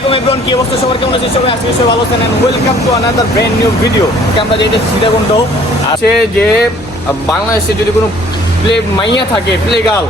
আসসালামু আলাইকুম এভরিওয়ান, কি অবস্থা সবার, কেমন আছেন সবাই? আজকে সবাই ভালো আছেন। Welcome to another brand new video. আমরা যেটা সীতাকুণ্ড আছে, যে বাংলাদেশে যদি কোনো প্লে মাইয়া থাকে, প্লে গার্ল,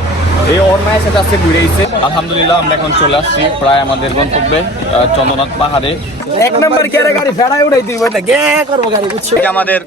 এই অন্যায়ের সাথে আজকে ঘুরেছে। আলহামদুলিল্লাহ আমরা এখন চলে আসছি প্রায় আমাদের গন্তব্যে চন্দ্রনাথ পাহাড়ে। এক নম্বর কেরে গাড়ি ফেড়ায় উঠাই দিই বলে গে করবো গাড়ি বুঝছো। আমাদের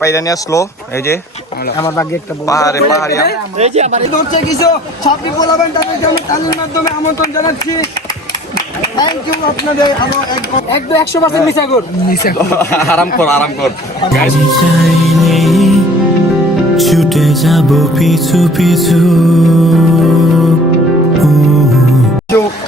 পাইরানি আসলো, এই যে আমার ভাগ্যে একটা পাহাড়ে পাহাড়িয়া এই যে আবার হচ্ছে কিছু ছাত্রী বলাবেন, তাদেরকে আমি তালির মাধ্যমে আমন্ত্রণ জানাচ্ছি। থ্যাংক ইউ আপনাদের। একদম 100% মিশা কর আরাম কর ছুটে যাব পিছু পিছু।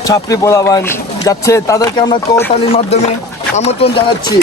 ছাত্রী বলাবেন যাচ্ছে, তাদেরকে আমরা করতালির মাধ্যমে আমন্ত্রণ জানাচ্ছি।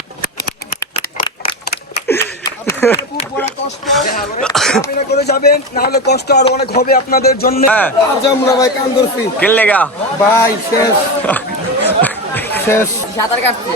করে যাবেন, না হলে কষ্ট আরো অনেক হবে আপনাদের জন্য। আমরা ভাই কান ধরছি ভাই, শেষ সাঁতার কাটছে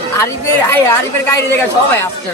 আরিফের গাড়ি দেখে সবাই আসছে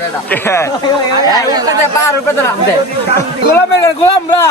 গোলামরা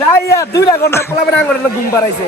যাইয়া 2 ঘন্টা গোলামের করে ঘুম পাড়াইছে।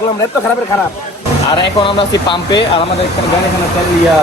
গোলাম এত খারাপ। আর এখন আমরা আছি পাম্পে, আর আমাদের এখানে গান এখানে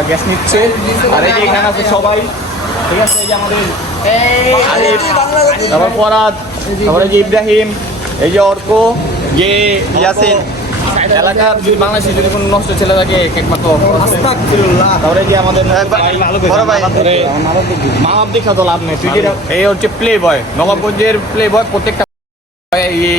গ্যাস নিচ্ছে। আর এই যে এখানে আছে সবাই, ঠিক আছে। এই যে আমাদের আরিফ, তারপর ফরাদ, তারপরে যে ইব্রাহিম, এই যে অর্ক, যে ইয়াসিন। এলাকার যদি বাংলাদেশে যদি কোনো নষ্ট ছেলে থাকে একমাত্র তাহলে যে আমাদের মা বাপ দেখা তো লাভ নেই। এই হচ্ছে প্লে বয়, নবাবগঞ্জের প্লে বয় প্রত্যেকটা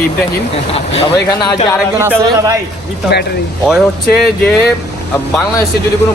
ইব্রাহিম। তারপরে এখানে আজ আরেকজন আছে, ওই হচ্ছে যে বাংলাদেশে যদি কোনো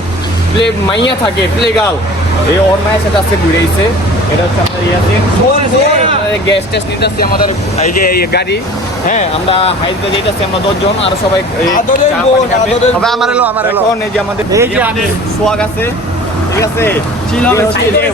প্লে মাইয়া থাকে, প্লে গার্ল, এই অন্যায়ের সাথে আজকে ঘুরেছে। এটা হচ্ছে আমাদের ইয়াসিন। গ্যাস টেস্ট নিতে আসছি আমাদের এই যে গাড়ি। হ্যাঁ, আমরা হাইটে যেতে আসছি, আমরা 10 জন, আর সবাই এখন এই যে আমাদের সোয়াগ আছে, ঠিক আছে।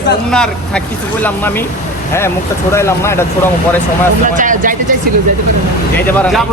মুন্নার কিছু বললাম না আমি, হ্যাঁ মুখটা ছোড়াইলাম না, এটা ছোড়াবো পরে সময় যাইতে চাইছিল যাইতে পারে যাবো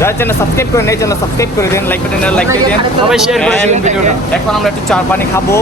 যার চ্যানেল সাবস্ক্রাইব করে নেই, চ্যানেল সাবস্ক্রাইব করে দেন, লাইক বাটনে লাইক দিয়ে দেন, সবাই শেয়ার করে দিন ভিডিওটা। এখন আমরা একটু চা পানি খাবো,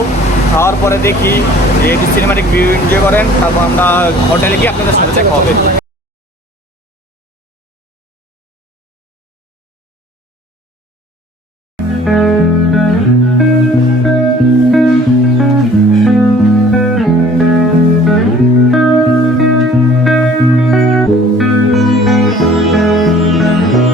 খাওয়ার পরে দেখি যে একটু সিনেমাটিক ভিউ এনজয় করেন, তারপর আমরা হোটেলে গিয়ে আপনাদের সাথে দেখা হবে।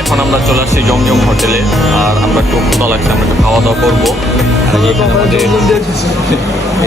এখন আমরা চলে আসছি জমজম হোটেলে, আর আমরা একটু ক্ষুধা লাগছে, আমরা একটু খাওয়া দাওয়া করবো। আর এই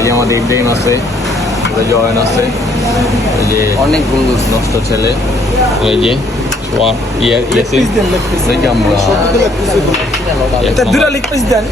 যে আমাদের ইব্রাহিম আছে, জয়ন আছে, এই যে অনেক বন্ধু নষ্ট ছেলে, এই যে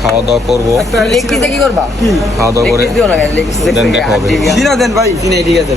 খাওয়া দাওয়া করবো। খাওয়া দাওয়া করে দেন দেখা হবে। ঠিক আছে।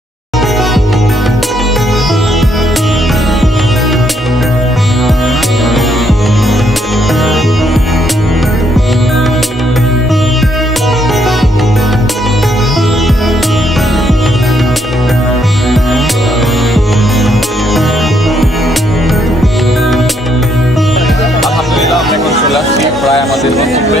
প্রায় আমাদের গন্তব্যে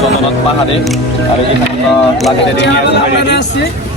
চন্দ্রনাথ পাহাড়ে। আর এখানে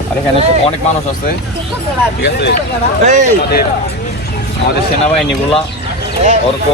আর এখানে অনেক মানুষ আছে, ঠিক আছে। আমাদের সেনাবাহিনীগুলা অর্ক,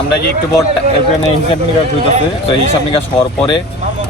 আমরা যে একটু বড় এখানে হিসাব নিকাশ হইতেছে, তো হিসাব নিকাশ হওয়ার পরে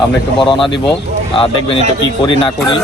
আমরা একটু বড় রওনা দিব। আর দেখবেন একটু কি করি না করি।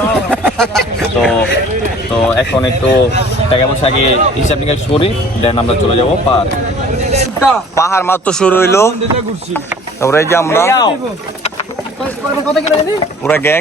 তো এখন একটু টাকা পয়সা আগে হিসাব নিকাশ করি, দেন আমরা চলে যাবো পাহাড় মাত্র শুরু হইলো। তারপরে এই যে আমরা পুরা গ্যাং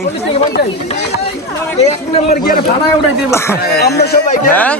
এক নম্বর গিয়ারে ফেড়ায় উঠাই দিব আমরা সবাই। হ্যাঁ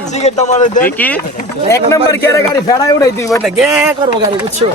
এক নম্বর গিয়ারে গাড়ি ফেড়ায় উঠাই দিব, গে করবো গাড়ি বুঝছো।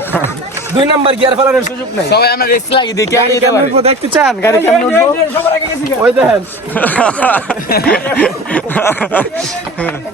2 নাম্বার গিয়ার ফেলানোর সুযোগ নাই। সবাই আমরা রেস লাগি দেখি গাড়ি কেমন উঠবো দেখতে চান? গাড়ি কেমন উঠবো? সবার আগে গেছি। ওই দেখেন।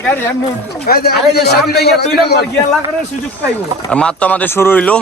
গাড়ি এমন উঠবো। আরে যে সামনে গিয়ে 2 নাম্বার গিয়ার লাগানোর সুযোগ পাইবো। আর মাত্র আমাদের শুরু হইলো,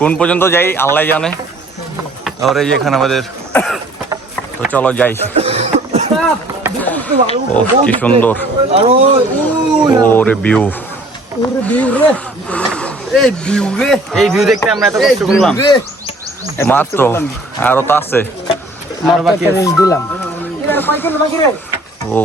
কোন পর্যন্ত যাই আল্লাহ জানে। আর এই যে এখানে আমাদের, তো চলো যাই। ও কি সুন্দর, ওরে ভিউ, এই ভিউ দেখতে আমরা এত কষ্ট করলাম মাত্র, আরো তো আছে। দিলাম। ও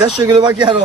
150 কিলো বাকি আরো।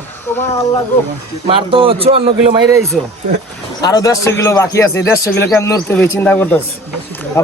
মার তো 54 কিলো মাইরে আইছো, আরো 150 কিলো বাকি আছে। 150 কিলো কেমন উঠতে হবে চিন্তা করতেছ।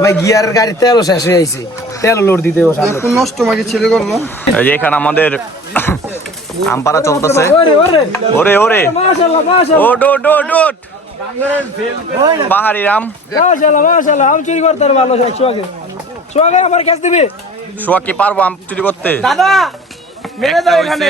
ভাই গিয়ারের গাড়ি তেলও শেষ হয়ে আইছে, তেল লোড দিতে হবে। এখন নষ্ট মাগি ছেলে করলো। এই যে এখানে আমাদের আমপারা চলতেছে। ওরে ওরে মাশাআল্লাহ মাশাআল্লাহ, ওট ওট ওট ওট, পাহাড়ি রাম। মাশাআল্লাহ মাশাআল্লাহ, আম চুরি করতে আর ভালো আছে। সোয়াগে আমার কাছে দিবি। সোয়া কি পারবো আম চুরি করতে? দাদা মেরে দাও এখানে।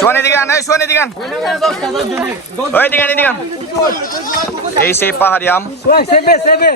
সোয়ানি দিগান, এই সোয়ানি দিগান, ওই দিগান, এই দিগান। এই সেই পাহাড়ি আম। সেবে সেবে।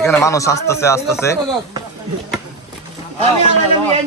এখানে মানুষ আসতেছে আসতেছে।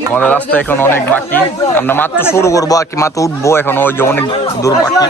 আমাদের রাস্তা এখন অনেক বাকি, আমরা মাত্র শুরু করবো আর কি, মাত্র উঠবো এখন। ওই যে অনেক দূর বাকি।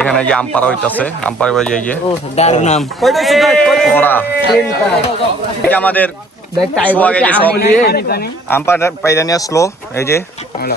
এখানে যে আম পাড়া হইতাছে, আম পাড়া বাজে এই যে ওরা, এই যে আমাদের সোয়াগে যে সব আম পাড়া নিয়ে আসলো। এই যে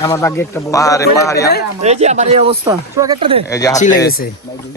আমার ভাগ্যে একটা পাহাড়ে পাহাড়ি আম, এই যে আবার এই অবস্থা। সোয়াগে একটা দে। এই যে ছিলে গেছে,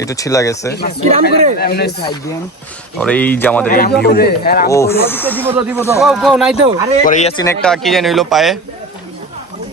একটু ছিলা গেছে। কি নাম করে? আর এই যে আমাদের এই ভিউ, ও দিব তো। ও নাই তো। পরে ইয়াসিন একটা কি জানি হইলো পায়ে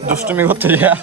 দুষ্টুমি করতে যা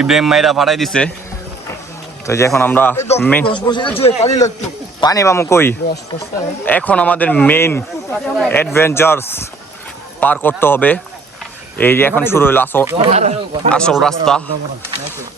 ইব্রাহিম মাইরা ভাড়াই দিছে। তো যে এখন আমরা মেইন পানি বামু কই, এখন আমাদের মেইন অ্যাডভেঞ্চার্স পার করতে হবে। এই যে এখন শুরু হইলো আসল রাস্তা।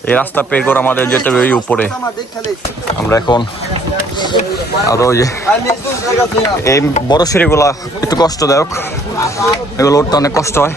এই রাস্তা পের করে আমাদের যেতে হবে ওই উপরে। আমরা এখন আরো ওই যে এই বড় সিঁড়িগুলা একটু কষ্টদায়ক, এগুলো উঠতে অনেক কষ্ট হয়।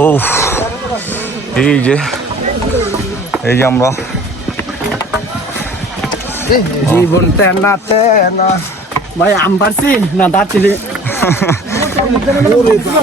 ও এই যে আমরা জীবনটা নাতে না ভাই, আম পারছি না দাঁড়ছিলি।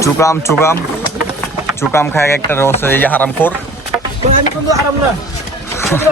চুকাম চুকাম চুকাম খায় একটা রস। এই যে হারামখোর আমি কিন্তু আরাম না,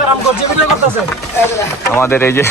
আরাম কর। জেবিটা করতেছে আমাদের, এই যে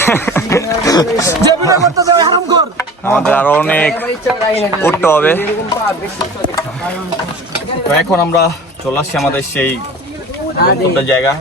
জেবিটা করতেছে আরাম কর। আমাদের আরো অনেক উঠতে হবে। তো এখন আমরা চলে আসছি আমাদের সেই গন্তব্য জায়গা,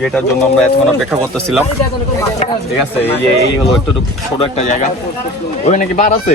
যেটার জন্য আমরা এতক্ষণ অপেক্ষা করতেছিলাম। ঠিক আছে, এই যে এই হলো একটু ছোট একটা জায়গা। ওই নাকি বার আছে,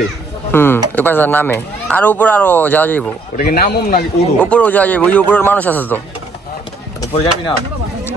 ওই পাশে নামে আর উপরে আরো যাওয়া যাইব। ওটা কি নামম না উড়ু? উপরেও যাওয়া যাইব, ওই উপরের মানুষ আছে তো। উপরে যাবি না?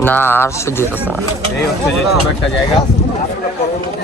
না আর সহ্য হইতেছে না। এই হচ্ছে যে ছোট একটা জায়গা,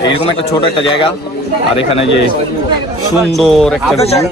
এইরকম একটা ছোট একটা জায়গা। আর এখানে যে সুন্দর একটা ভিউ।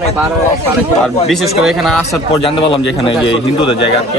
আর বিশেষ করে এখানে আসার পর জানতে পারলাম যে এখানে যে হিন্দুদের জায়গা আর কি,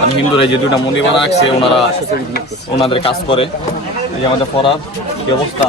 মানে হিন্দুরা যে দুটা মন্দির বানা রাখছে, ওনারা ওনাদের কাজ করে। এই যে আমাদের পড়ার কি অবস্থা,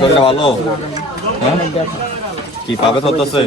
শরীরটা ভালো? হ্যাঁ, কি পাবে ধরতেছে।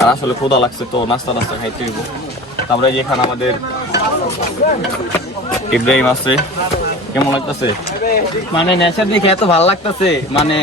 আর আসলে ক্ষুধা লাগছে তো, নাস্তা নাস্তা খাইতে হইব। তারপরে যে এখানে আমাদের ইব্রাহিম আছে। কেমন লাগতেছে? মানে নেচার দেখে এত ভালো লাগতেছে, মানে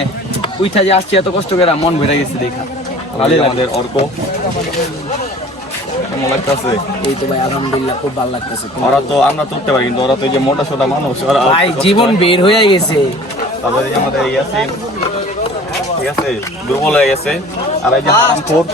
উইঠা যে আসছে এত কষ্ট করে মন ভরে গেছে দেখা। ভালোই আমাদের অর্ক, কেমন লাগতেছে? এই তো ভাই আলহামদুলিল্লাহ খুব ভালো লাগতেছে। ওরা তো, আমরা তো উঠতে পারি কিন্তু ওরা তো এই যে মোটা সোটা মানুষ, ওরা ভাই জীবন বের হয়ে গেছে। তারপরে যে আমাদের ইয়াসিন, ঠিক আছে, দুর্বল হয়ে গেছে। আর এই যে হারামখোর,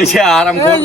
এই যে হারামখোর,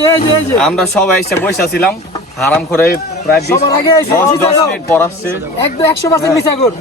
আমরা সবাই এসে বসে ছিলাম। হারামখোরে প্রায় 10 মিনিট পর আসছে। 100% মিছা কর।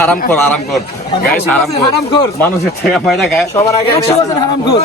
হারামখোর হারামখোর গাইস, হারামখোর মানুষের থেকে মাইরা খায়। সবার আগে 100% হারামখোর।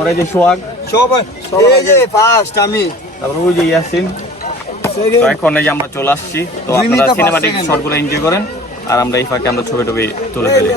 ওরা যে সোহাগ, সবাই এই যে ফার্স্ট আমি। তারপরে ওই যে ইয়াসিন। তো এখন এই যে আমরা চলে আসছি। তো আপনারা সিনেমাটিক শটগুলো এনজয় করেন, আর আমরা এই ফাঁকে আমরা ছবি টবি তুলে ফেলি।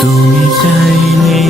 তুমি চাইলে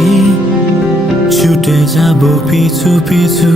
ছুটে যাব পিছু পিছু,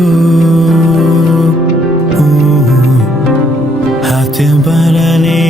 হাতে বাড়ালে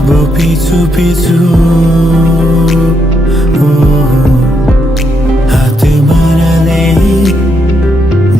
যাব পিছু পিছু ও, হাতে বাড়ালে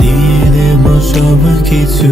দিয়ে দেব সব কিছু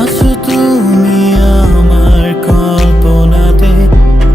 আছো তুমি আমার কল্পনাতে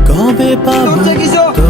কবে পাবো স্বপ্ন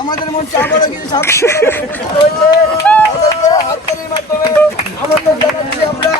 আমাদের মন চাবড়া কিছু হাততালির মাধ্যমে আমন্ত্রণ জানাচ্ছি আমরা।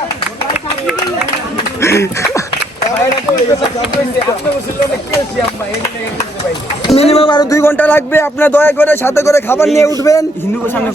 মিনিমাম আরো 2 ঘন্টা লাগবে। আপনার দয়া করে সাথে করে খাবার নিয়ে উঠবেন,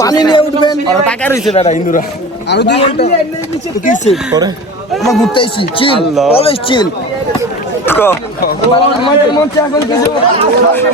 পানি নিয়ে উঠবেন। আরো 2 ঘন্টা তো কি ছিল করে আমরা ঘুরতে আইছি। চিল অলওয়েজ চিল। আমাদের মঞ্চে এখন কিছু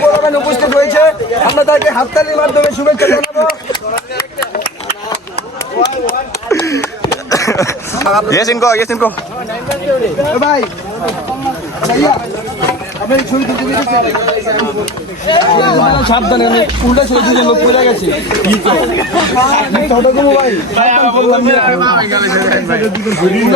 বড় উপস্থিত হয়েছে, আমরা তাকে হাততালির মাধ্যমে শুভেচ্ছা জানাবো। Yes, Inko. ভাই ভাইয়া আপনি ছবি তুলতে দিয়েছেন? সাবধানে, উল্টা ছবি তুলে লোক পড়ে গেছে।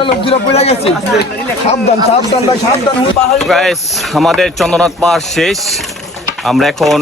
লোক দুটো পড়ে গেছে। সাবধান সাবধান ভাই সাবধান। গাইস আমাদের চন্দ্রনাথ পাহাড় শেষ, আমরা এখন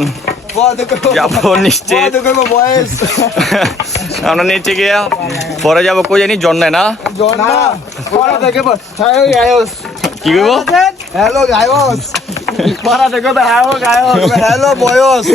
যাবো নিচে। আমরা নিচে গিয়া পরে যাবো কই জানি জন্নায় না কি করবো হ্যালো গায়স হ্যালো বয়স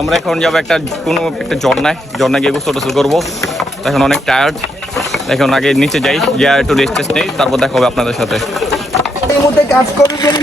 আমরা এখন যাবো কোনো একটা ঝর্ণায় গিয়ে গোসল টোসল করবো। এখন অনেক টায়ার্ড, এখন আগে নিচে যাই, গিয়ে একটু রেস্ট নেই, তারপর দেখা হবে আপনাদের সাথে। এই মুহূর্তে কাজ করবেন,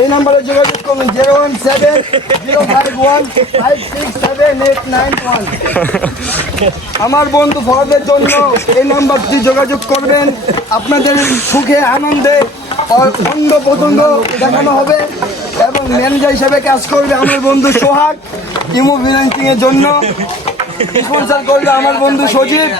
এই নাম্বারে যোগাযোগ করুন 01705678991। আমার বন্ধু ফরদের জন্য এই নাম্বারটি যোগাযোগ করবেন। আপনাদের সুখে আনন্দে অঙ্গ প্রত্যঙ্গ দেখানো হবে এবং ম্যানেজার হিসেবে কাজ করবে আমার বন্ধু সোহাগ। ইমো ফিন্যান্সিং এর জন্য স্পন্সর করবে আমার বন্ধু সজীব।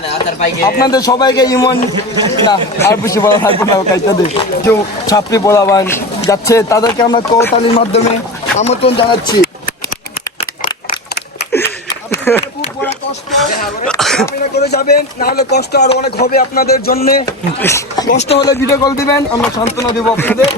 আপনাদের সবাইকে ইমন না আর বেশি বলা থাকবে না, কাইতাদের কেউ ছাপড়ি বলাবান যাচ্ছে তাদেরকে আমরা করতালির মাধ্যমে আমন্ত্রণ জানাচ্ছি। খুব বড় কষ্ট করে যাবেন, নাহলে কষ্ট আরো অনেক হবে আপনাদের জন্য। কষ্ট হলে ভিডিও কল দিবেন, আমরা সান্ত্বনা দেবো আপনাদের।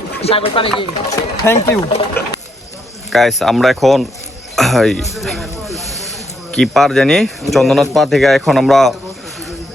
থ্যাংক ইউ গাইস আমরা এখন কি পার জানি চন্দ্রনাথ পাহাড় থেকে এখন আমরা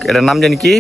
এটার নাম জানি কি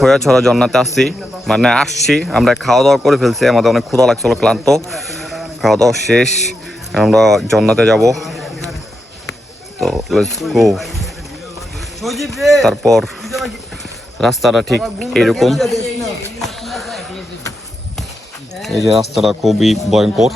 খৈয়াছড়া জন্নাতে আসছি, মানে আসছি। আমরা খাওয়া দাওয়া করে ফেলছি, আমাদের অনেক ক্ষুধা লাগছিল, ক্লান্ত। খাওয়া দাওয়া শেষ, আমরা জন্নাতে যাব। তো লেটস গো। তারপর রাস্তাটা ঠিক এরকম, এই যে রাস্তাটা খুবই ভয়ঙ্কর।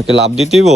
একে লাভ দিতেইব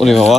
ওরে বাবা।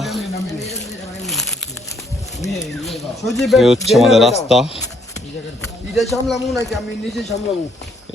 এই হচ্ছে আমাদের রাস্তা।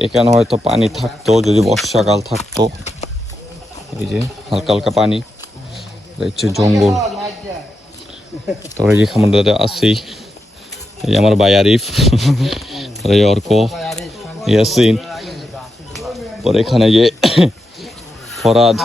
এখানে হয়তো পানি থাকতো যদি বর্ষাকাল থাকতো। এই যে হালকা হালকা পানি, হচ্ছে জঙ্গল। তারপরে যে খামারটা আছি, এই আমার ভাই আরিফ, এই অর্ক, ইয়াসিন, পরে এখানে যে ফরাদ,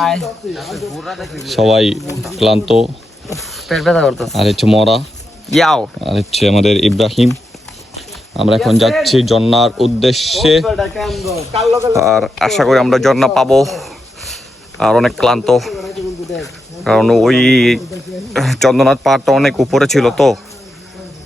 সবাই ক্লান্ত। আর হচ্ছে মরা, আর হচ্ছে আমাদের ইব্রাহিম। আমরা এখন যাচ্ছি ঝর্ণার উদ্দেশ্যে, আর আশা করি আমরা ঝর্ণা পাবো। আর অনেক ক্লান্ত, কারণ ওই চন্দ্রনাথ পাহাড়টা অনেক উপরে ছিল,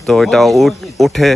তো এটা উঠে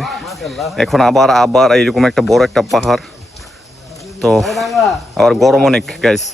এখন আবার এইরকম একটা বড় একটা পাহাড়। তো আবার গরম অনেক গাইস,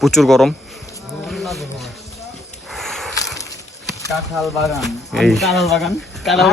প্রচুর গরম। এই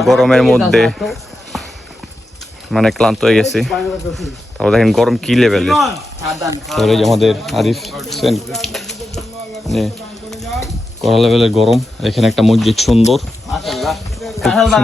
গরমের মধ্যে মানে ক্লান্ত হয়ে গেছি। তারপর দেখেন গরম কি লেভেলের। তাহলে আমাদের আরিফ সেন কড়া লেভেলের গরম। এখানে একটা মসজিদ সুন্দর,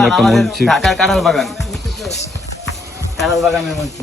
একটা মসজিদ।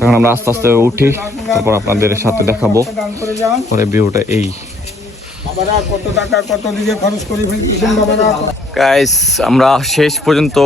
এখন আমরা আস্তে আস্তে উঠি, তারপর আপনাদের সাথে দেখাবো পরে ভিউটা। এই গাইস আমরা শেষ পর্যন্ত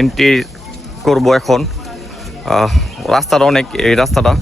এন্ট্রি করব এখন। রাস্তাটা অনেক, এই রাস্তাটা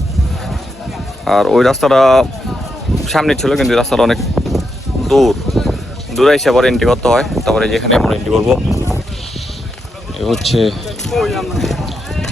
আর ওই রাস্তাটা সামনে ছিল, কিন্তু রাস্তাটা অনেক দূরে এসে আবার এন্ট্রি করতে হয়। তারপরে যেখানে আমরা এন্ট্রি করবো এ হচ্ছে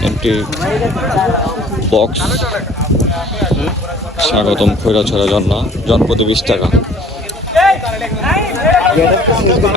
এন্ট্রি বক্স। স্বাগতম খৈরাছড়া ঝর্ণা, জনপ্রতি 20 টাকা।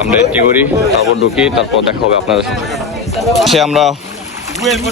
আমরা এন্ট্রি করি, তারপর ঢুকি, তারপর দেখা হবে আপনাদের সাথে। সে আমরা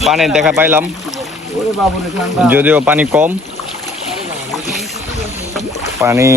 পানির দেখা পাইলাম, যদিও পানি কম। পানি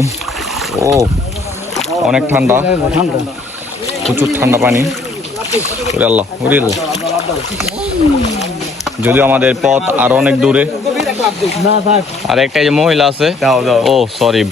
অনেক ঠান্ডা, প্রচুর ঠান্ডা পানি। ওরে আল্লাহ, ওরে আল্লাহ। যদিও আমাদের পথ আরো অনেক দূরে। আর একটা যে মহিলা আছে, ও সরি,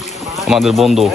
আমাদের বন্ধু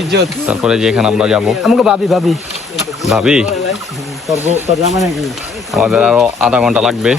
ইজ্জত। তারপরে যে এখানে আমরা যাবো, আমাকে ভাবি আমাদের আরো আধা ঘন্টা লাগবে।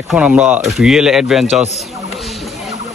এখন আমরা রিয়েল অ্যাডভেঞ্চার্স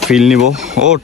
ফিল নিব। ওঠ।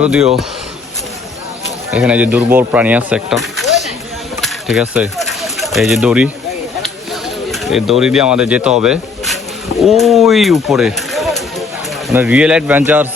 যদিও এখানে যে দুর্বল প্রাণী আছে একটা, ঠিক আছে, এই যে দড়ি, এই দড়ি দিয়ে আমাদের যেতে হবে ওই উপরে। মানে রিয়েল অ্যাডভেঞ্চার্স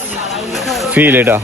ফিল এটা।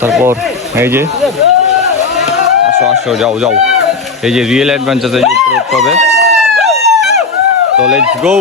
তারপর এই যে আসো যাও, এই যে রিয়েল অ্যাডভেঞ্চার্স উপরে উঠতে হবে। তো লেটস গো।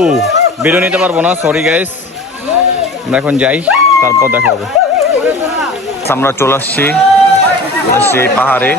ভিডিও নিতে পারবো না, সরি গাইস। আমরা এখন যাই, তারপর দেখা হবে। আমরা চলে আসছি সেই পাহাড়ে,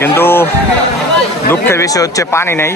কিন্তু দুঃখের বিষয় হচ্ছে পানি নেই।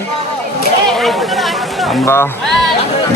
আমরা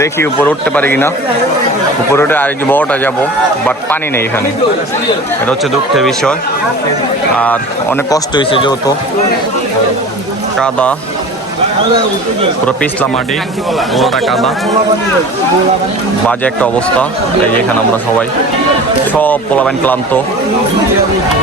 দেখি উপরে উঠতে পারি কিনা। উপরে উঠে আরেকটু বড়টা যাবো, বাট পানি নেই এখানে। এটা হচ্ছে দুঃখের বিষয়। আর অনেক কষ্ট হয়েছে, যেহেতু কাদা, পুরো পিছলা মাটি, পুরোটা কাদা, বাজে একটা অবস্থা। এই এখানে আমরা সব পোলাবেন ক্লান্ত,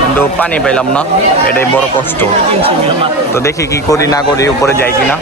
কিন্তু পানি পাইলাম না, এটাই বড় কষ্ট। তো দেখি কি করি না করি, উপরে যাই কিনা।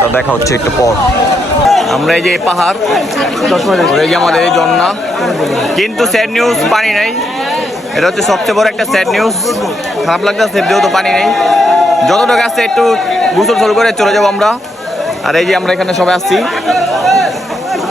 তো দেখা হচ্ছে একটু পর। আমরা এই যে পাহাড়, এই যে আমাদের এই ঝর্ণা, কিন্তু স্যাড নিউজ, পানি নেই। এটা হচ্ছে সবচেয়ে বড় একটা স্যাড নিউজ। খারাপ লাগতেছে, যেহেতু পানি নেই। যতটুকু আছে একটু গোসল করে চলে যাবো আমরা। আর এই যে আমরা এখানে সবাই আসছি,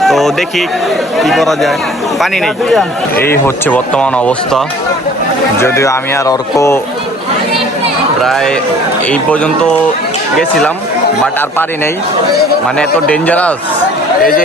তো দেখি কি করা যায়, পানি নেই। এই হচ্ছে বর্তমান অবস্থা। যদিও আমি আর অর্ক প্রায় এই পর্যন্ত গেছিলাম, বাট আর পারি নেই। মানে এত ডেঞ্জারাস। এই যে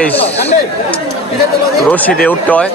রশি দিয়ে উঠতে হয়,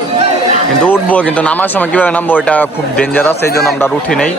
কিন্তু উঠবো, কিন্তু নামার সময় কিভাবে নামবো এটা খুব ডেঞ্জারাস। এই জন্য আমরা উঠি নেই।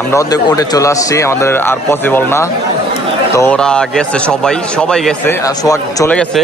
আমরা অর্ধেক উঠে চলে আসছি, আমাদের আর পসিবল না। তো ওরা গেছে, সবাই গেছে, আর সোহাগ চলে গেছে।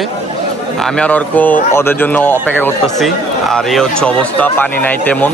আমি আর অর্ক ওদের জন্য অপেক্ষা করতেছি। আর এই হচ্ছে অবস্থা, পানি নাই তেমন।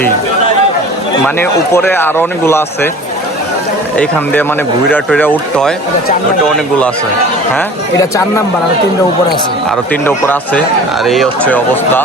এই মানে উপরে আরো অনেকগুলো আছে, এইখান দিয়ে মানে টুইরা উঠতে হয়, ওইটা অনেকগুলো আছে। হ্যাঁ, এটা 4 নাম্বার, আর 3টা উপরে আছে, আরো 3টা উপরে আছে। আর এই হচ্ছে অবস্থা,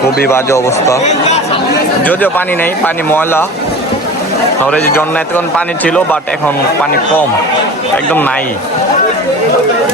খুবই বাজে অবস্থা। যদিও পানি নেই, পানি ময়লা। তারপরে যে জন্য এতক্ষণ পানি ছিল, বাট এখন পানি কম, একদম নাই।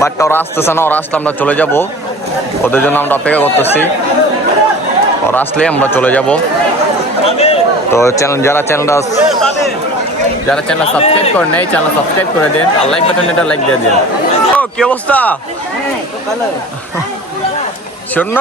বাট ওরা আসতেছে না, ওরা আসলে আমরা চলে যাব। ওদের জন্য আমরা অপেক্ষা করতেছি, ওরা আসলে আমরা চলে যাব। তো যারা চ্যানেল সাবস্ক্রাইব করে নেই, চ্যানেল সাবস্ক্রাইব করে দেন, আর লাইক বাটনটা লাইক দিয়ে দিন। ও কি অবস্থা শূন্য?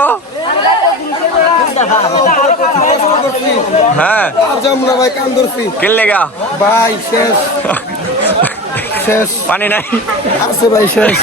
হ্যাঁ, কে লেগা ভাই শেষ পানি নাই আছে ভাই, শেষ।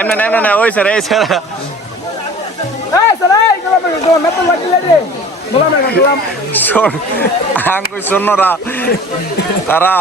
এমনি ওই স্যার, এই স্যার সৈন্যরা, তারা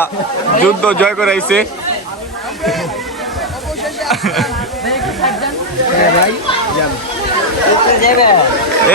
যুদ্ধ জয় করে আইছে।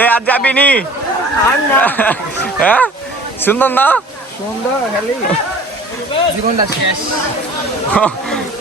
এ আর যাবি নি? হ্যাঁ, সুন্দর না?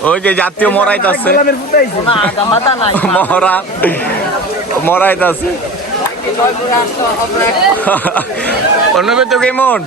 ওই যে জাতীয় মরাইতাছে, মরাইতাছে। অনুভূতি কেমন?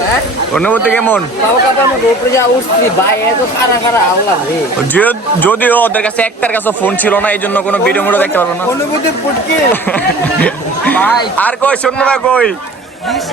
হ্যাঁ অনুভূতি কেমন? তাও কাপার মতো উপরে যা উঠছি ভাই এত খারা খারা আল্লাহ রে যদিও ওদের কাছে একটার কাছে ফোন ছিল না, এই জন্য কোনো ভিডিও মোডও দেখতে পারবো না। অনুভূতি ফুটকি ভাই আর কই শূন্য না কই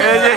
এই যে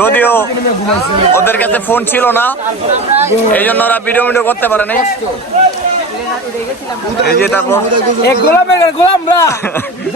যদিও ওদের কাছে ফোন ছিল না, এই জন্য ওরা ভিডিও ভিডিও করতে পারে নাই। এই যে তারপর গোলামরা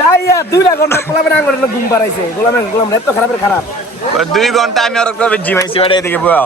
যাইয়া 2 ঘন্টা গোলামের আঙ্গুরে ঘুম পাড়াইছে। গোলামরা এত খারাপ 2 ঘন্টা আমি আর একটু জিমাইছি বেটা এদিকে বয়া।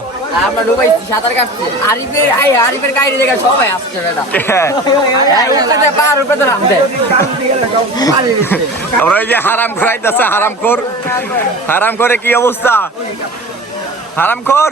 আমরা ডুবাই সাঁতার কাটছি আরিফের গাড়ি দেখে সবাই আসছে বেটা উপরে পার উপরে তো নামতে আমরা ওই যে হারাম খাইতেছে, হারাম করে কি অবস্থা? হারাম খোর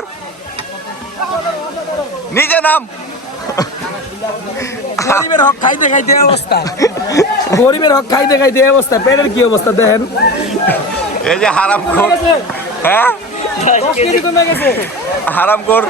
নিজে নাম। গরিবের হক খাইতে খাইতে অবস্থা পেটের কি অবস্থা দেখেন। এই যে হারাম খোর, হ্যাঁ হারাম খোর।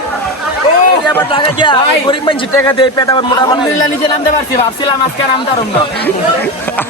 গরিব মানুষের টাকা দিয়ে পেট আবার মোটা আলহামদুলিল্লাহ নিচে নামতে পারছি, ভাবছিলাম আজকে নামতে পারুম না,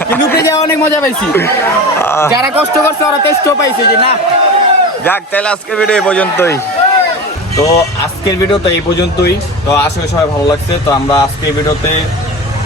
কিন্তু উপরে যাওয়া অনেক মজা পাইছি। যারা কষ্ট করছে ওরা টেস্টও পাইছে যে না। যাক তাহলে আজকের ভিডিও এই পর্যন্তই। তো আজকের ভিডিওটা এই পর্যন্তই। তো আসলে সবাই ভালো লাগছে। তো আমরা আজকের ভিডিওতে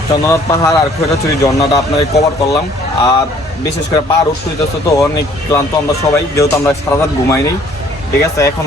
চন্দ্রনাথ পাহাড় আর খৈরাছড়ি ঝর্ণাটা আপনাদের কভার করলাম। আর বিশেষ করে পাহাড় উঠতে হইতেছে তো অনেক ক্লান্ত আমরা সবাই, যেহেতু আমরা সারা রাত ঘুমাই নেই। ঠিক আছে, এখন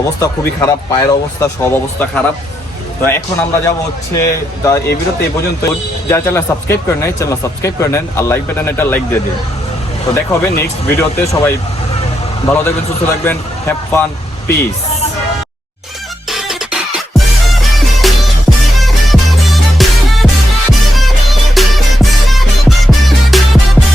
অবস্থা খুবই খারাপ, পায়ের অবস্থা সব অবস্থা খারাপ। তো এখন আমরা যাব হচ্ছে এই ভিডিওতে এই পর্যন্ত। যারা চ্যানেল সাবস্ক্রাইব করে নেয় চ্যানেল সাবস্ক্রাইব করে নেন, আর লাইক বাটন একটা লাইক দিয়ে দিন। তো দেখা হবে নেক্সট ভিডিওতে। সবাই ভালো থাকবেন, সুস্থ থাকবেন, হ্যাভ ফান, পিস।